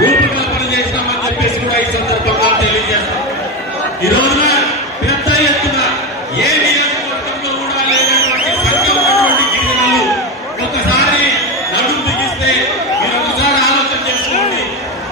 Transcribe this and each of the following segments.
రూపకల్పన చేసినామని చెప్పేసి కూడా ఈ సందర్భంగా తెలియజేస్తాం. ఈ రోజున పెద్ద ఎత్తున ఏ నియోజకవర్గంలో కూడా లేనటువంటి సంఖ్య ఉన్నటువంటి గిరిజనులు ఒకసారి నడుము బిగిస్తే మీరు ఒకసారి ఆలోచన చేసుకోండి.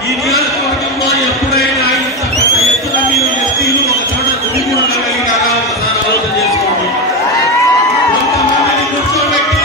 ఈ నియోజకవర్గంలో ఎప్పుడైనా ఇంత పెద్ద ఎత్తున మీరు ఎస్టీలు ఒక చోట గుమిగూడి ఉండగలిగినారా ఒకసారి ఆలోచన చేసుకోండి. కొంతమందిని కూర్చోబెట్టి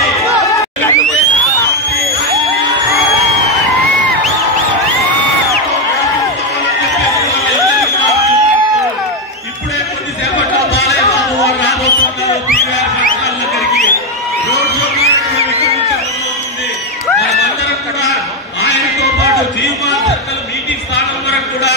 ఇప్పుడే కొద్దిసేపట్లో బాలయ్య బాబు వారు రాబోతున్నారు పీవీఆర్ ఫంక్షన్ దగ్గరికి. రోడ్ షో కార్యక్రమం ఇక్కడి నుంచి మొదలవుతుంది. మనమందరం కూడా ఆయనతో పాటు జీవమాన్ సర్కిల్ మీటింగ్ స్థానం వరకు కూడా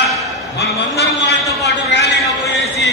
మనమందరం ఆయనతో పాటు ర్యాలీగా పోయేసి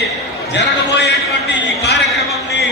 జరగబోయేటువంటి ఈ కార్యక్రమాన్ని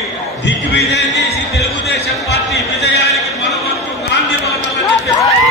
దిగ్విజయం చేసి తెలుగుదేశం పార్టీ విజయానికి మనమంటూ నాంది పలకాలని చెప్పేసి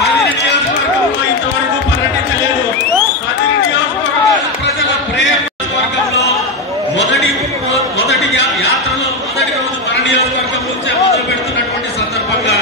కదిరి నియోజకవర్గంలో ఇంతవరకు పర్యటించలేదు. కదిరి నియోజకవర్గాల ప్రజల ప్రేమ నియోజకవర్గంలో మొదటి యాత్రలో మొదటి రోజు మన నియోజకవర్గం నుంచే మొదలు పెడుతున్నటువంటి సందర్భంగా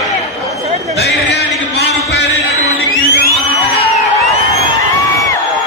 ధైర్యానికి మారుపేరైనటువంటి గిరిజనుల మధ్య,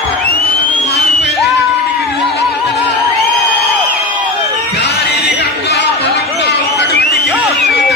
పట్టుదలకు మారుపేరైనటువంటి గిరిజనుల మధ్య, శారీరకంగా బలంగా ఉన్నటువంటి గిరిజనుల మధ్య,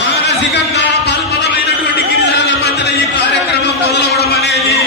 మానసికంగా బలమైనటువంటి గిరిజనుల మధ్య ఈ కార్యక్రమం మొదలవడం అనేది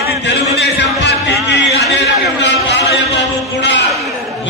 ఇది తెలుగుదేశం పార్టీకి అదే రకంగా బాలయ్య బాబు కూడా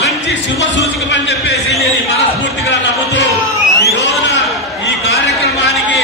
మంచి శుభ సూచకమని చెప్పేసి నేను మనస్ఫూర్తిగా నమ్ముతూ ఈ రోజున ఈ కార్యక్రమానికి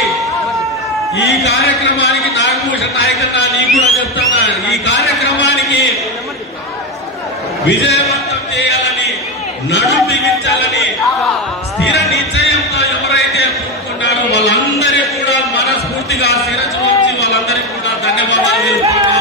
నాగభూషణ్ నాయకన్నా నీకు కూడా చెప్తున్నా, ఈ కార్యక్రమానికి విజయవంతం చేయాలని, నడుం బిగించాలని స్థిర నిశ్చయంతో ఎవరైతే పూనుకున్నారో వాళ్ళందరికీ కూడా మనస్ఫూర్తిగా శిరస్సు వంచి వాళ్ళందరికీ కూడా ధన్యవాదాలు తెలుపుతున్నా.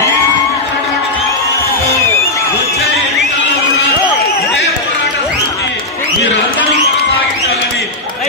మీరు చూపించినటువంటి వచ్చే ఎన్నికల్లో కూడా ఇదే పోరాట శక్తి మీరందరూ కొనసాగించాలని,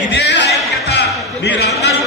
ఇదే ఐక్యత మీరందరూ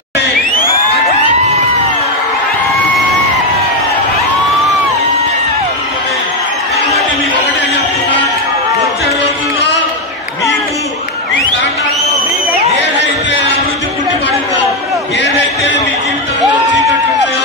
ఏదైతే మీ జీవితంలో చీకట్లు ఉన్నాయో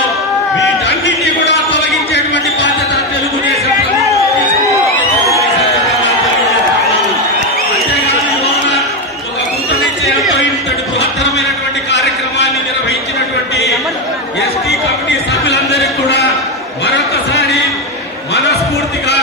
వీటన్నింటినీ కూడా తొలగించేటువంటి బాధ్యత తెలుగుదేశం అంతేగాని ఒక కృతనిశ్చయంతో ఇంతటి బృహత్తరమైనటువంటి కార్యక్రమాన్ని నిర్వహించినటువంటి ఎస్టీ కమిటీ సభ్యులందరికీ కూడా మరొకసారి మనస్ఫూర్తిగా